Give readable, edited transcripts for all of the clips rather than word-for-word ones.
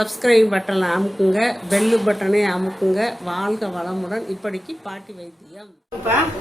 Subscribe பட்டனை அமுக்குங்க, bell பட்டனை அமுக்குங்க. வாழ்க வளமுடன். இப்படிக்கு பாட்டி வைத்தியம்.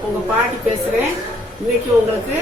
உங்க பாட்டி பேசுறேன். இன்னைக்கு உங்களுக்கு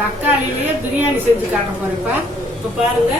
தக்காளியிலேயே பிரியாணி செஞ்சு காட்ட போறேன்ப்பா. இப்ப பாருங்க,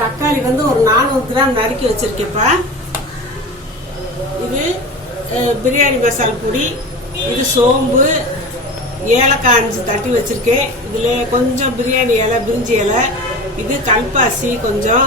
தக்காளி ஒரு 400 கிராம் நறுக்கி வச்சிருக்கேன்ப்பா. இது பிரியாணி மசால் பொடி, இது சோம்பு, ஏலக்காய் 5 தட்டி வச்சிருக்கேன். இதுல கொஞ்சம் பிரியாணி இலை, பிரிஞ்சி இலை, இது கல்பாசி, கொஞ்சம்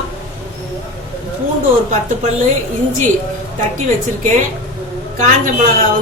பூண்டு, ஒரு 10 பல்லு, இஞ்சி தட்டி வச்சிருக்கேன். காஞ்ச மிளகாய்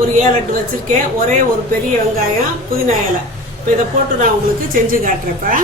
ஒரு 7-8 வச்சிருக்கேன். ஒரே ஒரு பெரிய வெங்காயம், புதினா இலை. இப்போ இதை போட்டு நான் உங்களுக்கு செஞ்சு காட்டுறேன்ப்பா.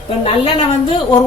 இப்போ நல்லெண்ணெய் ஒரு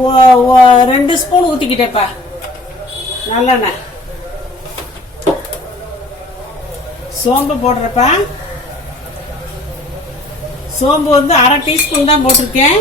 2 ஸ்பூன் ஊற்றிக்கிட்டேப்பா. நல்லெண்ணெய், சோம்பு போடுறப்ப, சோம்பு 1/2 டீஸ்பூன் தான் போட்டிருக்கேன்.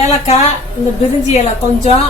ஏலக்காய், இந்த பிரிஞ்சி இலை கொஞ்சம்,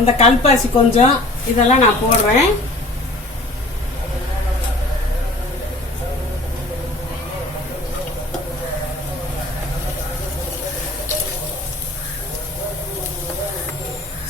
அந்த கல்பாசி கொஞ்சம், இதெல்லாம் நான் போடுறேன்.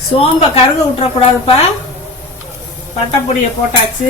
சோம்ப கருக விட்டுறக்கூடாதுப்பா. பட்டைப்பொடியை போட்டாச்சு.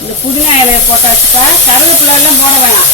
இந்த புதினா இலையை போட்டாச்சுப்பா. கருவேப்பிலை எல்லாம் போட வேணாம்.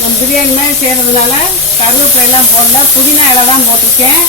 நம்ம பிரியாணி மாதிரி செய்யறதுனால கருவேப்பிலை எல்லாம் போடல, புதினா இலை தான் போட்டிருக்கேன்.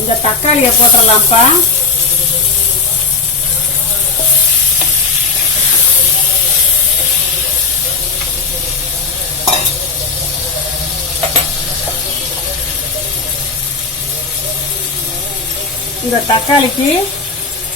இந்த தக்காளியை போட்டுடலாம்ப்பா.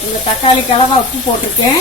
இந்த தக்காளிக்கு அளவா உப்பு போட்டிருக்கேன்.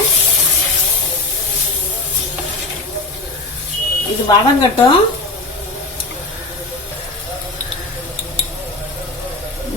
இது வதங்கட்டும்.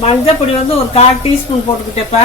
மஞ்சள் பொடி ஒரு 1/4 டீஸ்பூன் போட்டுக்கிட்டேப்பா.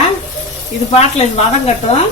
இது பாட்டில் இது வதங்கட்டும்.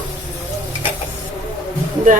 இந்த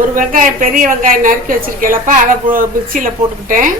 ஒரு வெங்காயம், பெரிய வெங்காயம் நறுக்கி வச்சிருக்கேன்லப்பா, அதை மிக்சியில போட்டுக்கிட்டேன்.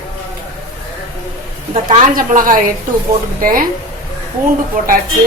இந்த காஞ்ச மிளகாய் 8 போட்டுக்கிட்டேன். பூண்டு போட்டாச்சு.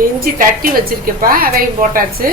இஞ்சி தட்டி வச்சிருக்கப்பா, அதையும் போட்டாச்சு.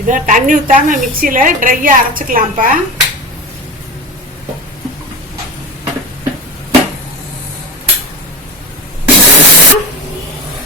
இத தண்ணி ஊத்தாம மிக்சியில ட்ரையா அரைச்சுக்கலாம்ப்பா.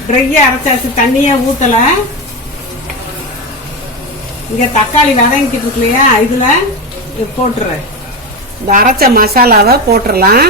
ட்ரையா அரைச்சாச்சு, தண்ணியா ஊத்தல. இங்க தக்காளி வதங்கிட்டு இருக்கு இல்லையா, இதுல போட்டுறேன். இந்த அரைச்ச மசாலாவை போட்டுடலாம்.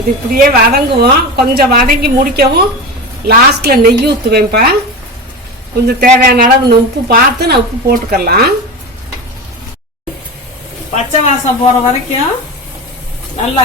இது இப்படியே வதங்குவோம். கொஞ்சம் வதங்கி முடிக்கவும் லாஸ்ட்ல நெய் ஊற்றுவேன்ப்பா. கொஞ்சம் தேவையான அளவு உப்பு பார்த்து நான் உப்பு போட்டுக்கலாம். பச்சை வாசம் போற வரைக்கும் நல்லா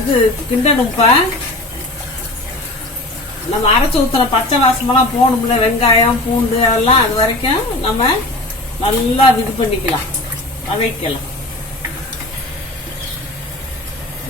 இது கிண்டணும்ப்பா. நம்ம அரைச்சு ஊத்துற பச்சை வாசமெல்லாம் போகணும்ல, வெங்காயம், பூண்டு அதெல்லாம். அது வரைக்கும் நம்ம நல்லா இது பண்ணிக்கலாம், வதக்கலாம்.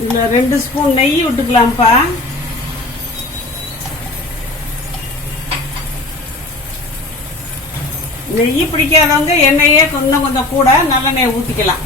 இதுல 2 ஸ்பூன் நெய் விட்டுக்கலாம்ப்பா. நெய் பிடிக்காதவங்க எண்ணெயே கொஞ்சம் கூட நல்லெண்ணெய் ஊத்திக்கலாம்.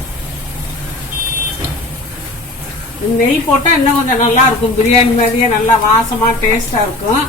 நெய் போட்டா இன்னும் கொஞ்சம் நல்லா இருக்கும். பிரியாணி மாதிரியே நல்லா வாசமா டேஸ்டா இருக்கும்.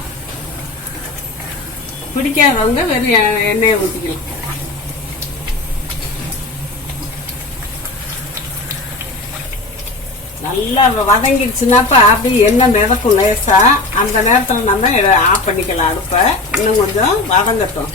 பிடிக்காதவங்க வெறும் எண்ணெயை ஊத்திக்கலாம். நல்லா வதங்கிடுச்சுனாப்பா அப்படியே எண்ணெய் மிதக்கும் லேசா. அந்த நேரத்தில் நம்ம ஆஃப் பண்ணிக்கலாம் அடுப்பை. இன்னும் கொஞ்சம் வதங்கட்டும்.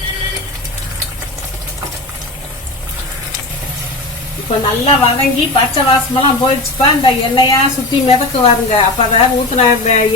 இப்ப நல்லா வதங்கி பச்சை வாசமெல்லாம் போயிடுச்சுப்பா. இந்த எண்ணெயா சுத்தி மிதக்கு வாருங்க. அப்ப அதை ஊத்தின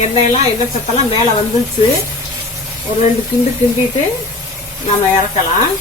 எண்ணெயெல்லாம், எண்ணெய் சத்தெல்லாம் மேல வந்துச்சு. ஒரு 2 கிண்டு கிண்டிட்டு நம்ம இறக்கலாம்.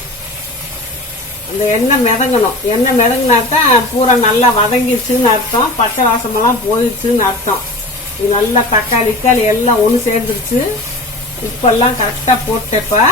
அந்த எண்ணெய் மிதங்கணும். எண்ணெய் மிதங்கினாத்தான் பூரா நல்லா வதங்கிடுச்சுன்னு அர்த்தம். பச்சை வாசமெல்லாம் போயிடுச்சுன்னு அர்த்தம். இது நல்லா தக்காளி எல்லாம் ஒன்று சேர்ந்துருச்சு. உப்பெல்லாம் கரெக்டாக போட்டேப்பா.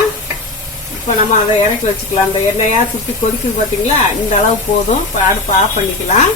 இப்போ நம்ம அதை இறக்கி வச்சுக்கலாம். அந்த எண்ணெயாக சுற்றி கொதிக்குது பார்த்தீங்களா, இந்த அளவு போதும். இப்போ அடுப்பு ஆஃப் பண்ணிக்கலாம்.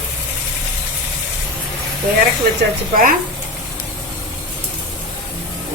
இப்போ இறக்கி வச்சாச்சுப்பா.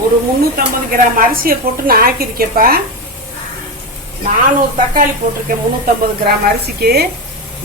ஒரு 350 கிராம் அரிசியை போட்டு நான் ஆக்கியிருக்கேன்ப்பா. 400 தக்காளி போட்டிருக்கேன் 350 கிராம் அரிசிக்கு.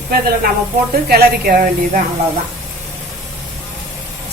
இப்போ இதில் நம்ம போட்டு கிளறிக்க வேண்டியதுதான், அவ்வளோதான்.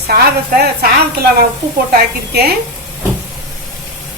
சாதத்தில் நான் உப்பு போட்டு ஆக்கியிருக்கேன்.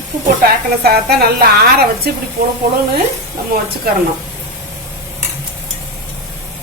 உப்பு போட்டு ஆக்கின சாதத்தை நல்லா ஆற வச்சு இப்படி பொழுன்னு நம்ம வச்சுக்கிறணும்.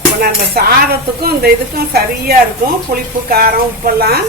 இப்போ நான் அந்த சாதத்துக்கும் இந்த இதுக்கும் சரியாக இருக்கும் புளிப்பு, காரம், உப்பெல்லாம்.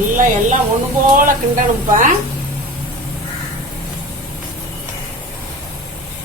நல்லா எல்லாம் ஒன்று போல கிண்டணும்ப்பா.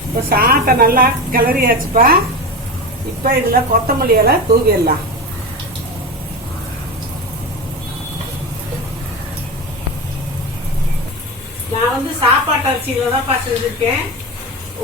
இப்போ சாதத்தை நல்லா கிளறியாச்சுப்பா. இப்போ இதில் கொத்தமல்லி இலை தூவிடலாம். நான் வந்து சாப்பாட்டு அரிசியில தான்ப்பா செஞ்சுருக்கேன்.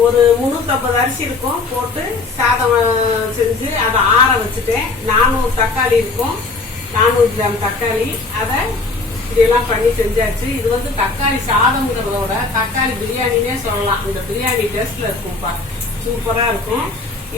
ஒரு 350 அரிசி இருக்கும் போட்டு சாதம் செஞ்சு அதை ஆற வச்சுட்டேன். 400 தக்காளி இருக்கும், 400 கிராம் தக்காளி. அதை இப்படியெல்லாம் பண்ணி செஞ்சாச்சு. இது வந்து தக்காளி சாதம்ங்கிறதோட தக்காளி பிரியாணினே சொல்லலாம். இந்த பிரியாணி டேஸ்ட்ல இருக்கும்ப்பா, சூப்பரா இருக்கும்.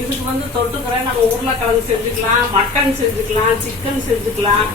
இதுக்கு வந்து தொட்டுக்கிற நம்ம உருளைக்கிழங்கு செஞ்சுக்கலாம், மட்டன் செஞ்சுக்கலாம், சிக்கன் செஞ்சுக்கலாம்.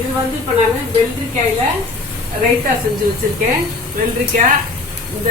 இது வந்து இப்போ நான் வெள்ளரிக்காயில ரைத்தா செஞ்சு வச்சிருக்கேன். வெள்ளரிக்காய், இந்த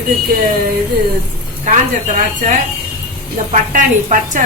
இதுக்கு இது காஞ்ச திராட்சை, இந்த பட்டாணி, பச்சை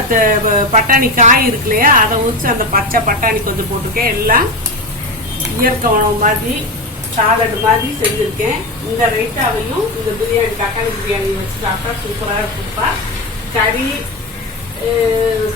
பட்டாணி காய் இருக்கு இல்லையா, அதை ஊற்றி அந்த பச்சை பட்டாணி கொஞ்சம் போட்டிருக்கேன். எல்லாம் இயற்கை உணவு மாதிரி சாலட் மாதிரி செஞ்சுருக்கேன். இந்த ரைத்தாவையும் இந்த பிரியாணி, தக்காளி பிரியாணி வச்சு சாப்பிட்டா சூப்பராக இருக்கும்ப்பா. கறி,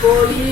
கோழி,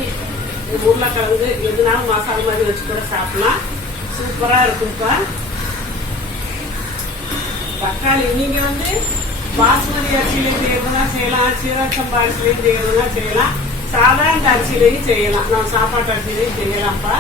உருளைக்கிழங்கு எதுனாலும் மசாலா மாதிரி வச்சு கூட சாப்பிடலாம். சூப்பராக இருக்கும்ப்பா. தக்காளி நீங்கள் வந்து பாஸ்மதி அரிசியிலையும் செய்யறதுனா செய்யலாம், சீரக சம்பா அரிசிலையும் செய்யறதுனா செய்யலாம், சாதாரண அரிசியிலையும் செய்யலாம், நான் சாப்பாட்டு அரிசியிலையும் செய்யலாம்ப்பா.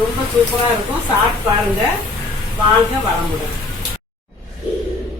ரொம்ப சூப்பராக இருக்கும். சாப்பிட்டு பாருங்க. வாழ்க வளமுடன்.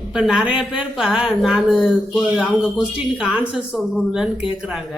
இப்போ நிறைய பேர்ப்பா நான் அவங்க கொஸ்டினுக்கு ஆன்சர் சொல்கிறதில்லன்னு கேட்குறாங்க.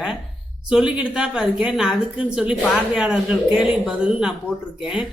சொல்லிக்கிட்டு தான் இருக்கேன். நான் அதுக்குன்னு சொல்லி பார்வையாளர்கள் கேள்வி பதில் நான் போட்டிருக்கேன்.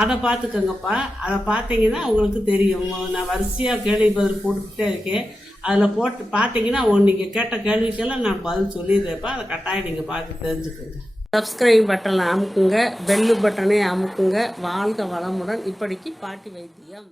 அதை பார்த்துக்கோங்கப்பா. அதை பார்த்தீங்கன்னா உங்களுக்கு தெரியும். நான் வரிசையாக கேள்வி பதில் போட்டுக்கிட்டே இருக்கேன். அதில் போட்டு பார்த்தீங்கன்னா நீங்கள் கேட்ட கேள்விக்கெல்லாம் நான் பதில் சொல்லிடுறேன்ப்பா. அதை கட்டாயம் நீங்கள் பார்த்து தெரிஞ்சுக்கோங்க. சப்ஸ்கிரைப் பட்டனை அமுக்குங்க, பெல்லு பட்டனை அமுக்குங்க. வாழ்க வளமுடன். இப்படிக்கு பாட்டி வைத்தியம்.